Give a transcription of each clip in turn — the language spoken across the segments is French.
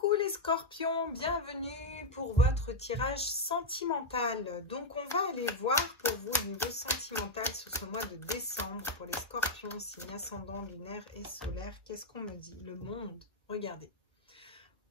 Coucou les scorpions, bienvenue pour votre tirage sentimental. Donc on va aller voir pour vous au niveau sentimental sur ce mois de décembre pour les scorpions, signe ascendant, lunaire et solaire. Qu'est-ce qu'on me dit? Le monde, regardez.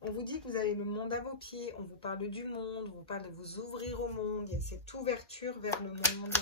On vous dit que vous avez le monde à vos pieds, on vous parle du monde, on vous parle de vous ouvrir au monde, il y a cette ouverture vers le monde.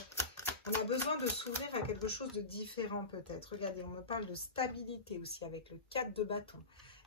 On a besoin de s'ouvrir à quelque chose de différent peut-être. Regardez, on me parle de stabilité aussi avec le 4 de bâton.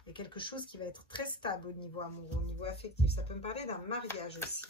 Il y a quelque chose qui va être très stable au niveau amoureux, au niveau affectif. Ça peut me parler d'un mariage aussi,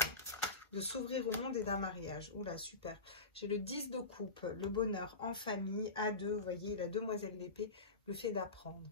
de s'ouvrir au monde et d'un mariage. Oula, super. J'ai le 10 de coupe, le bonheur en famille, à deux, vous voyez, la demoiselle d'épée, le fait d'apprendre.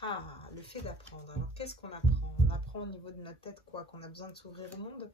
Ah, le fait d'apprendre. Alors, qu'est-ce qu'on apprend? On apprend au niveau de notre tête quoi? Qu'on a besoin de s'ouvrir au monde.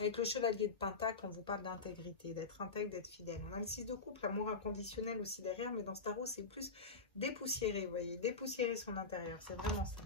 Avec le chevalier de Pentacle, on vous parle d'intégrité, d'être intègre, d'être fidèle. On a le 6 de couple, l'amour inconditionnel aussi derrière, mais dans ce tarot, c'est plus dépoussiérer, vous voyez, dépoussiérer son intérieur, c'est vraiment ça.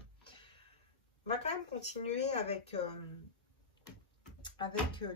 On va quand même continuer avec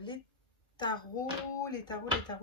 les tarots,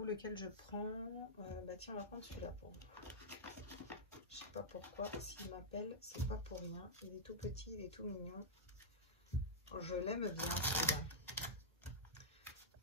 lequel je prends. Bah tiens, on va prendre celui-là pour vous. Je sais pas pourquoi, s'il m'appelle, c'est pas pour rien. Il est tout petit, il est tout mignon. Je l'aime bien celui-là.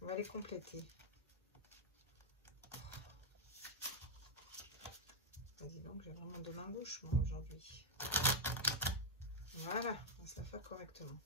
On va les compléter. Vas-y donc, j'ai vraiment de main gauche moi aujourd'hui. Voilà, on se la fait correctement.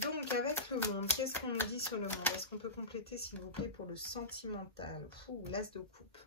Donc avec le monde, qu'est-ce qu'on nous dit sur le monde? Est-ce qu'on peut compléter s'il vous plaît pour le sentimental? L'as de coupe.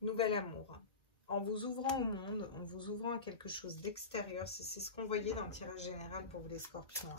Nouvel amour. En vous ouvrant au monde, en vous ouvrant à quelque chose d'extérieur, c'est ce qu'on voyait dans le tirage général pour vous les scorpions.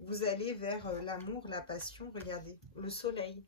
Vous allez vers l'amour, la passion, regardez, le soleil,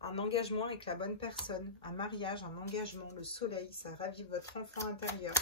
un engagement avec la bonne personne, un mariage, un engagement, le soleil, ça ravive votre enfant intérieur,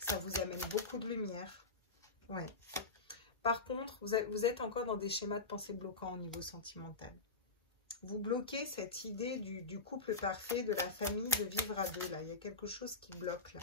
ça vous amène beaucoup de lumière. Ouais. Par contre, vous êtes encore dans des schémas de pensée bloquants au niveau sentimental. Vous bloquez cette idée du couple parfait, de la famille, de vivre à deux, là. Il y a quelque chose qui bloque, là.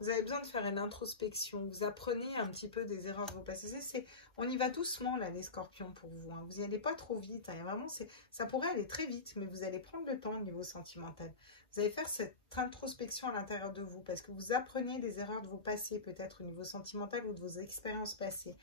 Vous avez besoin de faire une introspection. Vous apprenez un petit peu des erreurs de vos passés. On y va doucement, là, les scorpions, pour vous. Hein. Vous n'y allez pas trop vite. Hein. Vraiment, ça pourrait aller très vite, mais vous allez prendre le temps au niveau sentimental. Vous allez faire cette introspection à l'intérieur de vous, parce que vous apprenez des erreurs de vos passés, peut-être au niveau sentimental ou de vos expériences passées.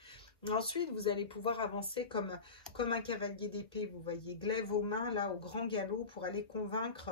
Et ensuite, vous allez pouvoir avancer comme un cavalier d'épée, vous voyez. Glaive aux mains, là, au grand galop, pour aller convaincre...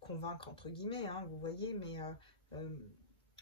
convaincre entre guillemets, hein, vous voyez, mais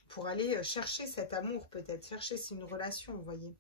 pour aller chercher cet amour peut-être, chercher c'est une relation, vous voyez.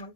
Ouais.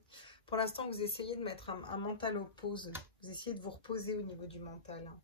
Pour l'instant, vous essayez de mettre un mental au pause, vous essayez de vous reposer au niveau du mental. Hein.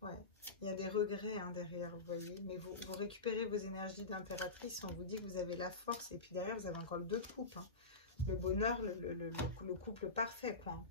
Ouais. Il y a des regrets hein, derrière, vous voyez, mais vous récupérez vos énergies d'impératrice, on vous dit que vous avez la force, et puis derrière, vous avez encore le 2 de coupe, hein. Le bonheur, le couple parfait, quoi.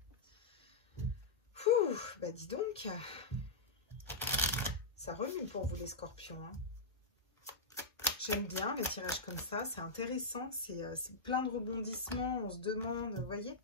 Bah dis donc... Ça remue pour vous les scorpions. Hein. J'aime bien les tirages comme ça. C'est intéressant. C'est plein de rebondissements. On se demande, vous voyez?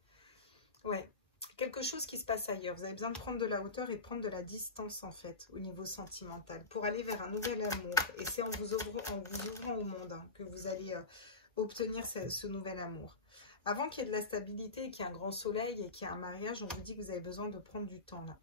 Ouais. Quelque chose qui se passe ailleurs. Vous avez besoin de prendre de la hauteur et de prendre de la distance en fait au niveau sentimental pour aller vers un nouvel amour. Et c'est en vous ouvrant au monde hein, que vous allez obtenir ce nouvel amour. Avant qu'il y ait de la stabilité, qu'il y ait un grand soleil et qu'il y ait un mariage, on vous dit que vous avez besoin de prendre du temps là.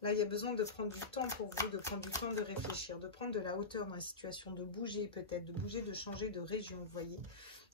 Là, il y a besoin de prendre du temps pour vous, de prendre du temps de réfléchir, de prendre de la hauteur dans la situation, de bouger peut-être, de bouger, de changer de région, vous voyez.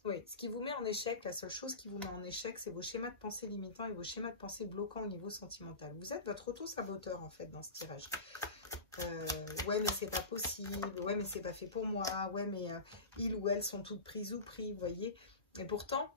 Oui, ce qui vous met en échec, la seule chose qui vous met en échec, c'est vos schémas de pensée limitants et vos schémas de pensée bloquants au niveau sentimental. Vous êtes votre auto-saboteur, en fait, dans ce tirage. Ouais, mais c'est pas possible. Ouais, mais c'est pas fait pour moi. Ouais, mais ils ou elles sont toutes prises ou pris, vous voyez. Et pourtant...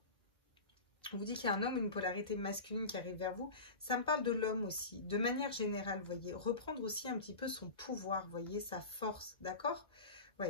On vous dit qu'il y a un homme, une polarité masculine qui arrive vers vous. Ça me parle de l'homme aussi. De manière générale, vous voyez. Reprendre aussi un petit peu son pouvoir, vous voyez, sa force, d'accord? Oui.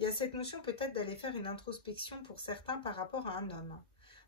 Il y a cette notion peut-être d'aller faire une introspection pour certains par rapport à un homme.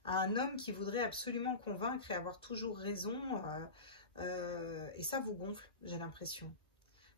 À un homme qui voudrait absolument convaincre et avoir toujours raison. Et ça vous gonfle, j'ai l'impression.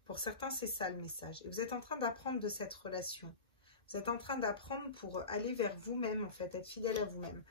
Pour certains, c'est ça le message. Et vous êtes en train d'apprendre de cette relation. Vous êtes en train d'apprendre pour aller vers vous-même, en fait, être fidèle à vous-même.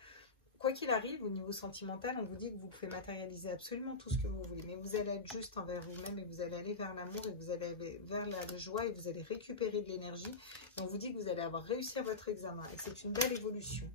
Quoi qu'il arrive, au niveau sentimental, on vous dit que vous pouvez matérialiser absolument tout ce que vous voulez. Mais vous allez être juste envers vous-même et vous allez aller vers l'amour et vous allez aller vers la joie et vous allez récupérer de l'énergie. Et on vous dit que vous allez avoir réussi à votre examen. Et c'est une belle évolution.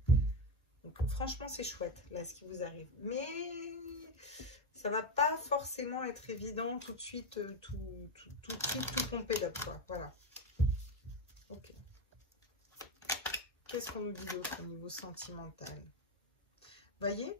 Donc franchement, c'est chouette, là, ce qui vous arrive. Mais ça ne va pas forcément être évident tout de suite, tout pompé d'up, quoi. Voilà. Ok. Qu'est-ce qu'on nous dit d'autre au niveau sentimental? Vous voyez,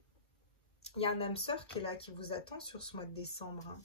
il y a un âme sœur qui est là, qui vous attend sur ce mois de décembre. Hein.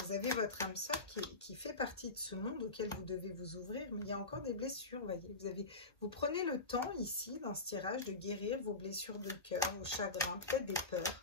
Vous avez votre âme sœur qui fait partie de ce monde auquel vous devez vous ouvrir, mais il y a encore des blessures, voyez. Vous prenez le temps ici, dans ce tirage, de guérir vos blessures de cœur, vos chagrins, peut-être des peurs.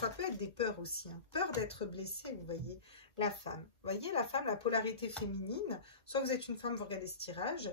Ça peut être des peurs aussi, hein. Peur d'être blessé, vous voyez. La femme, vous voyez, la femme, la polarité féminine, soit vous êtes une femme, vous regardez ce tirage,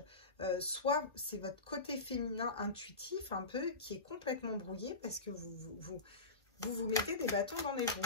soit c'est votre côté féminin intuitif, un peu, qui est complètement brouillé, parce que vous mettez des bâtons dans les roues.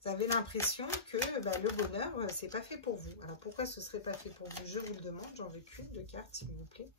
Vous avez l'impression que le bonheur, c'est pas fait pour vous. Alors pourquoi ce serait pas fait pour vous? Je vous le demande, j'en veux qu'une de cartes, s'il vous plaît.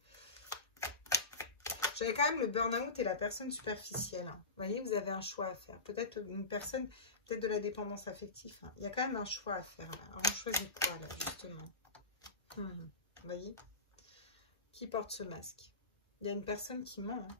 J'avais quand même le burn-out et la personne superficielle. Hein. Vous voyez, vous avez un choix à faire. Peut-être une personne, peut-être de la dépendance affective. Hein. Il y a quand même un choix à faire. Là. Alors, on choisit quoi, là, justement? Vous voyez? Qui porte ce masque? Il y a une personne qui ment. Hein.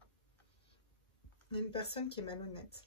Il y a une personne qui est malhonnête.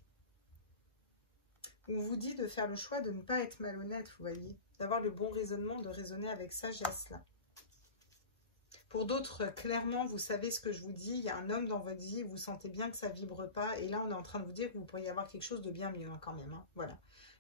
On vous dit de faire le choix de ne pas être malhonnête, vous voyez. D'avoir le bon raisonnement, de raisonner avec sagesse, là. Pour d'autres, clairement, vous savez ce que je vous dis. Il y a un homme dans votre vie, vous sentez bien que ça ne vibre pas. Et là, on est en train de vous dire que vous pourriez avoir quelque chose de bien mieux, hein, quand même. Hein, voilà.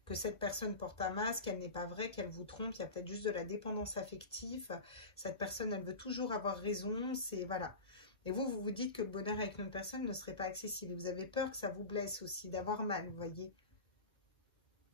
Que cette personne porte un masque, qu'elle n'est pas vraie, qu'elle vous trompe. Il y a peut-être juste de la dépendance affective. Cette personne, elle veut toujours avoir raison. C'est voilà. Et vous vous dites que le bonheur avec une personne ne serait pas accessible. Et vous avez peur que ça vous blesse aussi, d'avoir mal, vous voyez.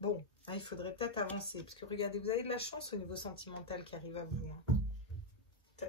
Bon, hein, il faudrait peut-être avancer. Parce que regardez, vous avez de la chance au niveau sentimental qui arrive à vous. Hein.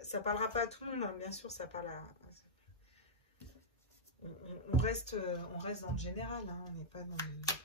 Ça ne parlera pas à tout le monde, hein. Bien sûr, ça parle à... On reste dans le général, hein. On n'est pas dans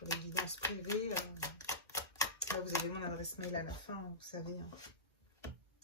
l'évidence privée. Là, vous avez mon adresse mail à la fin, vous savez. Hein.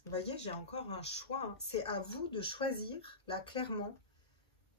Vous voyez, j'ai encore un choix. Hein. C'est à vous de choisir, là, clairement,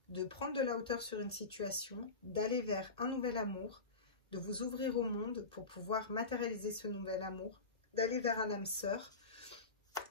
de prendre de la hauteur sur une situation, d'aller vers un nouvel amour, de vous ouvrir au monde pour pouvoir matérialiser ce nouvel amour, d'aller vers un âme sœur.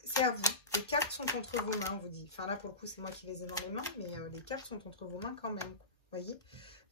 C'est à vous. Les cartes sont entre vos mains, on vous dit. Enfin là, pour le coup, c'est moi qui les ai dans les mains, mais les cartes sont entre vos mains quand même. Vous voyez?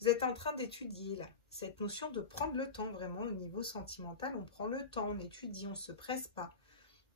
Vous êtes en train d'étudier, là, cette notion de prendre le temps, vraiment, au niveau sentimental. On prend le temps, on étudie, on ne se presse pas.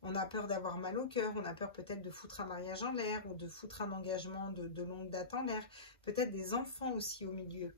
On a peur d'avoir mal au cœur, on a peur peut-être de foutre un mariage en l'air ou de foutre un engagement de longue date en l'air. Peut-être des enfants aussi au milieu.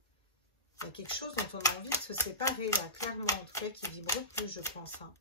Il y a quelque chose dont on a envie de se séparer, là, clairement, en tout cas, qui vibre plus, je pense. Hein.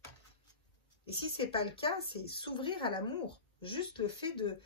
Et si ce n'est pas le cas, c'est s'ouvrir à l'amour. Juste le fait de...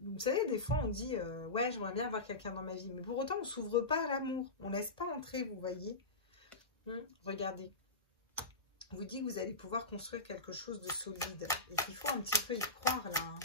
Vous savez, des fois, on dit ouais, j'aimerais bien avoir quelqu'un dans ma vie. Mais pour autant, on ne s'ouvre pas à l'amour. On ne laisse pas entrer, vous voyez. Regardez. On vous dit que vous allez pouvoir construire quelque chose de solide. Et qu'il faut un petit peu y croire, là. Hein.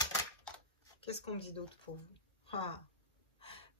Qu'est-ce qu'on me dit d'autre pour vous? Ah,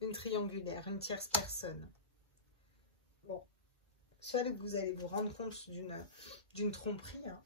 une triangulaire, une tierce personne. Bon. Soit que vous allez vous rendre compte d'une tromperie, hein.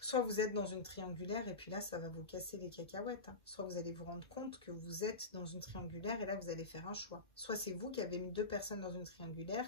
Soit vous êtes dans une triangulaire et puis là, ça va vous casser les cacahuètes. Hein. Soit vous allez vous rendre compte que vous êtes dans une triangulaire et là, vous allez faire un choix. Soit c'est vous qui avez mis deux personnes dans une triangulaire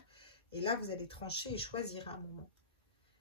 et là, vous allez trancher et choisir à un moment.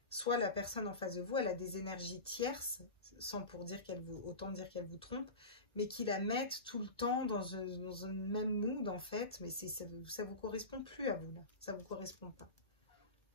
Soit la personne en face de vous, elle a des énergies tierces, sans pour dire autant dire qu'elle vous trompe, mais qui la mettent tout le temps dans un même mood en fait. Mais ça vous correspond plus à vous là. Ça vous correspond pas.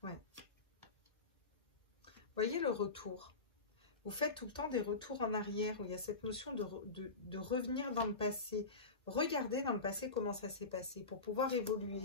Ouais. Voyez le retour. Vous faites tout le temps des retours en arrière où il y a cette notion de revenir dans le passé. Regardez dans le passé comment ça s'est passé pour pouvoir évoluer.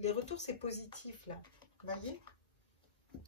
Les retours, c'est positif là. Vous voyez?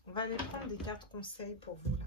On va aller prendre des cartes conseils pour vous là.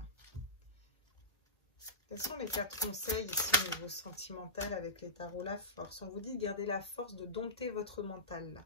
Quelles sont les cartes conseils ici au niveau sentimental avec les tarots? La force. On vous dit de garder la force de dompter votre mental là.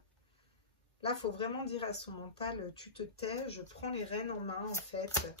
Là, il faut vraiment dire à son mental, tu te tais, je prends les rênes en main en fait.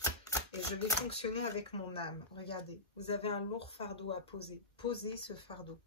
Et je vais fonctionner avec mon âme. Regardez, vous avez un lourd fardeau à poser. Posez ce fardeau.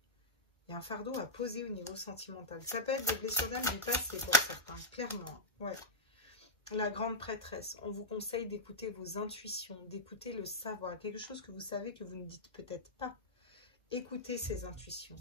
Il y a un fardeau à poser au niveau sentimental. Ça peut être des blessures d'âme du passé pour certains, clairement. Ouais. La grande prêtresse, on vous conseille d'écouter vos intuitions, d'écouter le savoir. Quelque chose que vous savez que vous ne dites peut-être pas. Écoutez ces intuitions.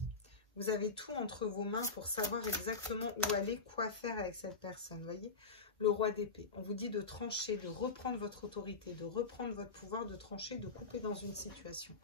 Vous avez tout entre vos mains pour savoir exactement où aller, quoi faire avec cette personne. Vous voyez ? Le roi d'épée, on vous dit de trancher, de reprendre votre autorité, de reprendre votre pouvoir, de trancher, de couper dans une situation.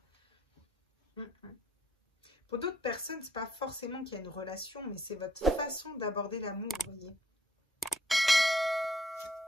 Pour d'autres personnes, ce n'est pas forcément qu'il y a une relation, mais c'est votre façon d'aborder l'amour, vous voyez.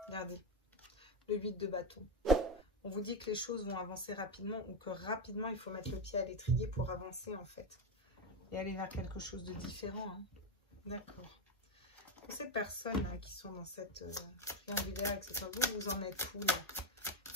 Regardez, le 8 de bâton. On vous dit que les choses vont avancer rapidement ou que rapidement, il faut mettre le pied à l'étrier pour avancer en fait. et aller vers quelque chose de différent. Hein. D'accord. Pour ces personnes là, qui sont dans cette triangulaire, etc., vous en êtes où là?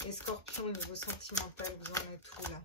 Les scorpions au niveau sentimental, vous en êtes où là?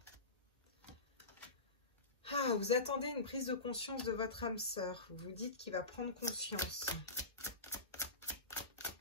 Ah, vous attendez une prise de conscience de votre âme sœur. Vous vous dites qu'il va prendre conscience.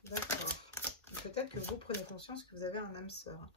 D'accord. Peut-être que vous prenez conscience que vous avez un âme sœur.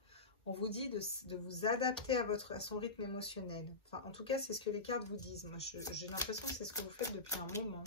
On vous dit de vous adapter à son rythme émotionnel. Enfin, en tout cas, c'est ce que les cartes vous disent. Moi, j'ai l'impression que c'est ce que vous faites depuis un moment.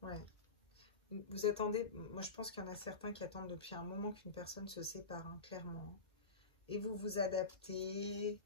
Ouais. Vous attendez... Moi, je pense qu'il y en a certains qui attendent depuis un moment qu'une personne se sépare, hein, clairement. Et vous vous adaptez...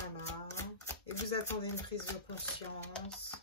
Voilà. Et vous attendez une prise de conscience.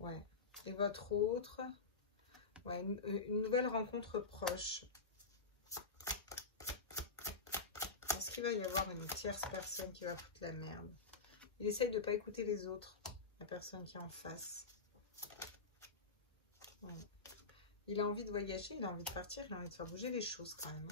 Ouais. Et votre autre. Ouais, une nouvelle rencontre proche. Est-ce qu'il va y avoir une tierce personne qui va foutre la merde? Il essaye de ne pas écouter les autres. La personne qui est en face. Ouais. Il a envie de voyager, il a envie de partir, il a envie de faire bouger les choses quand même.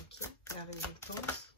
Ok. La résultante.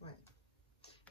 Ouais.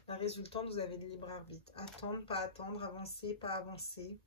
La résultante, vous avez le libre arbitre. Attendre, pas attendre, avancer, pas avancer.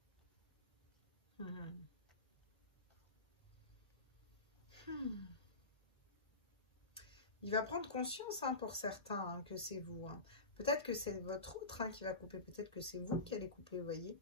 Il va prendre conscience hein, pour certains hein, que c'est vous. Hein. Peut-être que c'est votre autre hein, qui va couper. Peut-être que c'est vous qui allez couper, vous voyez.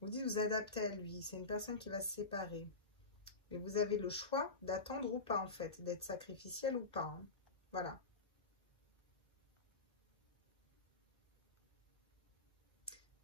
Vous dites vous adaptez à lui. C'est une personne qui va se séparer. Mais vous avez le choix d'attendre ou pas en fait. D'être sacrificiel ou pas. Hein. Voilà.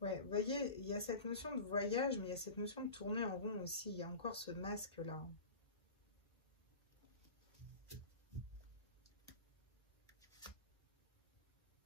Ouais, vous voyez, il y a cette notion de voyage, mais il y a cette notion de tourner en rond aussi. Il y a encore ce masque-là.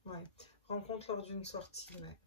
Ouais, rencontre lors d'une sortie, ouais.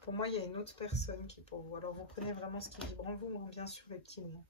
Pour moi, il y a une autre personne qui est pour vous. Alors, vous prenez vraiment ce qui vibre en vous, hein, bien sûr, les petits mots.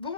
Bon,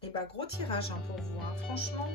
et bah gros tirage hein, pour vous. Hein. Franchement,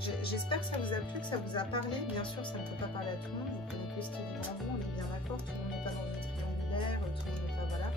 j'espère que ça vous a plu, que ça vous a parlé. Bien sûr, ça ne peut pas parler à tout le monde. Vous prenez que ce qui vibre en vous, on est bien d'accord. Tout le monde n'est pas dans une triangulaire, tout le monde n'est pas, voilà.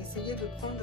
Essayez de prendre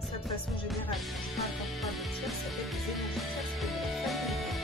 ça de façon générale. Franchement, attends pas de tir, ça peut être des énergies tierces, ça peut être de la famille.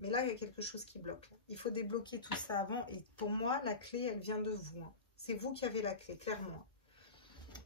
Mais là, il y a quelque chose qui bloque. Il faut débloquer tout ça avant. Et pour moi, la clé, elle vient de vous. Hein. C'est vous qui avez la clé, clairement.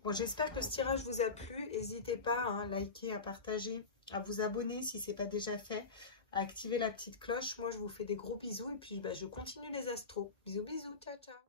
Bon, j'espère que ce tirage vous a plu. N'hésitez pas à hein, liker, à partager, à vous abonner si ce n'est pas déjà fait, à activer la petite cloche. Moi, je vous fais des gros bisous et puis bah, je continue les astros. Bisous, bisous, ciao, ciao.